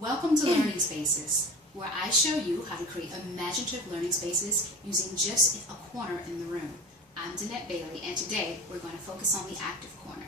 Welcome to Learning Spaces, where I show you how to create imaginative learning spaces using just a corner in the room. I'm Dennette Bailey, and today we're going to focus on the active corner.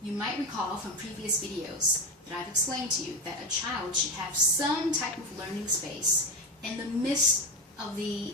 You might recall from previous videos that I've explained to you that a child should have some type of learning space in the midst of the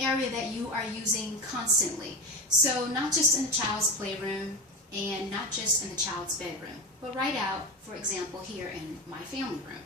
area that you are using constantly. So not just in the child's playroom and not just in the child's bedroom, but right out, for example, here in my family room.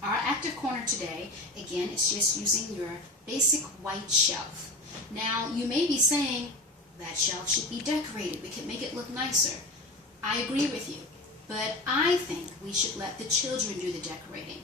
Our active corner today, again, is just using your basic white shelf. Now, you may be saying that shelf should be decorated. We could make it look nicer. I agree with you, but I think we should let the children do the decorating.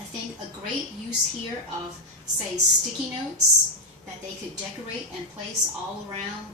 I think a great use here of, say, sticky notes that they could decorate and place all around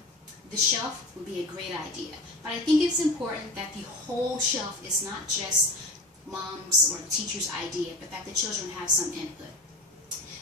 the shelf would be a great idea. But I think it's important that the whole shelf is not just mom's or teacher's idea, but that the children have some input.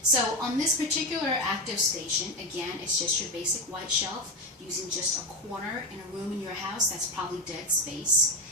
So on this particular active station, again, it's just your basic white shelf using just a corner in a room in your house. That's probably dead space.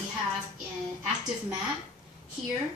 We have an active mat here.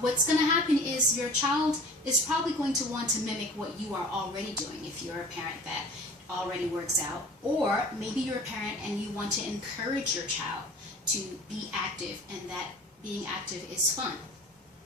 What's going to happen is your child is probably going to want to mimic what you are already doing if you're a parent that already works out, or maybe you're a parent and you want to encourage your child to be active, and that being active is fun.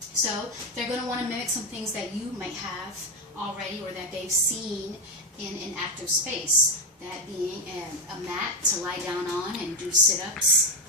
So they're going to want to mimic some things that you might have already or that they've seen in an active space, that being a mat to lie down on and do sit-ups,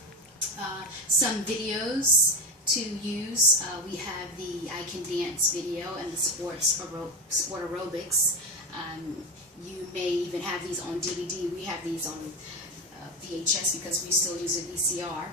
some videos to use. We have the I Can Dance video and the sport aerobics. You may even have these on DVD. We have these on VHS because we still use a VCR.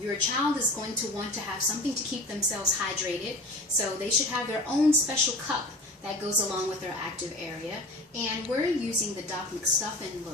Your child is going to want to have something to keep themselves hydrated, so they should have their own special cup that goes along with their active area. And we're using the Doc McStuffin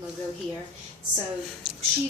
logo here, so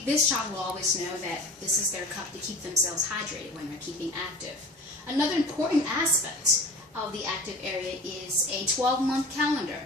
this child will always know that this is their cup to keep themselves hydrated when they're keeping active. Another important aspect of the active area is a 12-month calendar.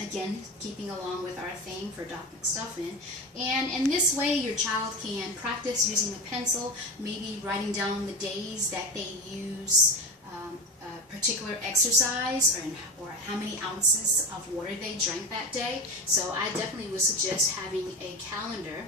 Again, keeping along with our theme for Doc McStuffin. And in this way, your child can practice using a pencil, maybe writing down the days that they use a particular exercise, or how many ounces of water they drank that day. So I definitely would suggest having a calendar.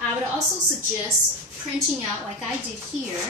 I would also suggest printing out, like I did here,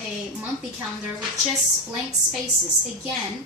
a monthly calendar with just blank spaces. Again,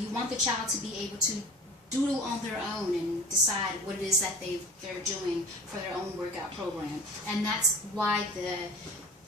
you want the child to be able to doodle on their own and decide what it is that they're doing for their own workout program. And that's why the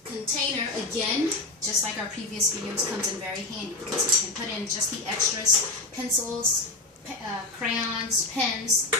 container, again, just like our previous videos, comes in very handy, because you can put in just the extras. Pencils, crayons, pens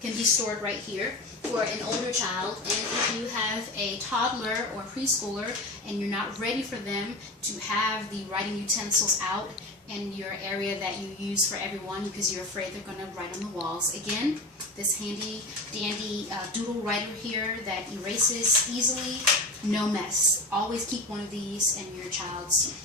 can be stored right here for an older child. And if you have a toddler or preschooler and you're not ready for them to have the writing utensils out in your area that you use for everyone because you're afraid they're going to write on the walls, again, this handy dandy doodle writer here that erases easily, no mess. Always keep one of these in your child's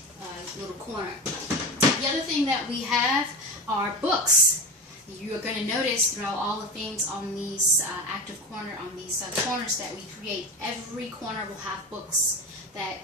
little corner. The other thing that we have are books. You're going to notice throughout all the things on these active corner, on these corners that we create, every corner will have books that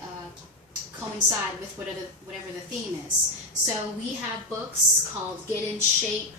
coincide with whatever the theme is. So we have books called Get in Shape,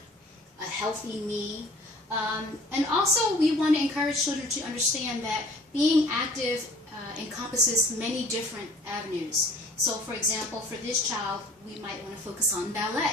A Healthy Me, and also we want to encourage children to understand that being active encompasses many different avenues. So for example, for this child, we might want to focus on ballet.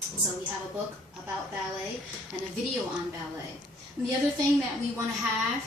So we have a book about ballet and a video on ballet. And the other thing that we want to have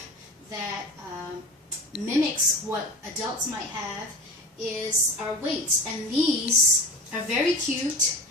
that mimics what adults might have is our weights. And these are very cute,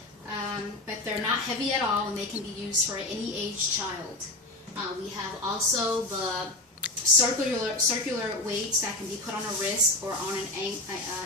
but they're not heavy at all, and they can be used for any age child. We have also the circular weights that can be put on a wrist or on an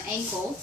ankle.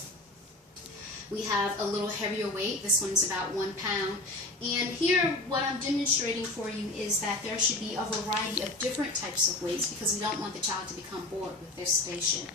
We have a little heavier weight. This one's about 1 pound. And here, what I'm demonstrating for you is that there should be a variety of different types of weights, because we don't want the child to become bored with their station.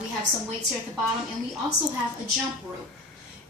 We have some weights here at the bottom, and we also have a jump rope.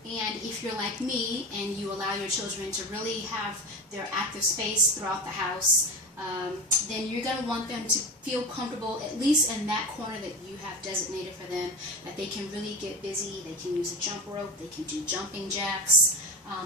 And if you're like me and you allow your children to really have their active space throughout the house, then you're going to want them to feel comfortable, at least in that corner that you have designated for them, that they can really get busy. They can use a jump rope, they can do jumping jacks,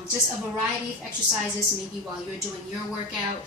just a variety of exercises, maybe while you're doing your workout.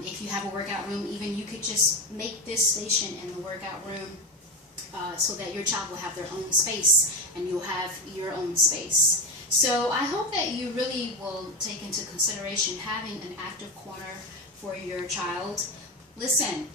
If you have a workout room, even you could just make this station in the workout room so that your child will have their own space and you'll have your own space. So I hope that you really will take into consideration having an active corner for your child. Listen,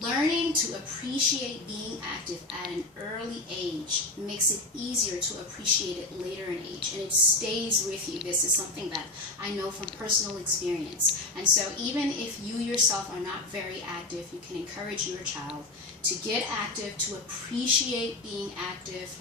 learning to appreciate being active at an early age makes it easier to appreciate it later in age, and it stays with you. This is something that I know from personal experience. And so even if you yourself are not very active, you can encourage your child to get active, to appreciate being active,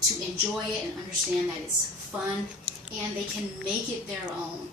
to enjoy it and understand that it's fun, and they can make it their own.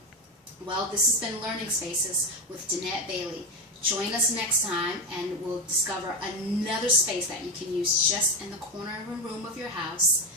Well, this has been Learning Spaces with Dennette Bailey. Join us next time and we'll discover another space that you can use just in the corner of a room of your house.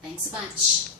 Thanks a bunch.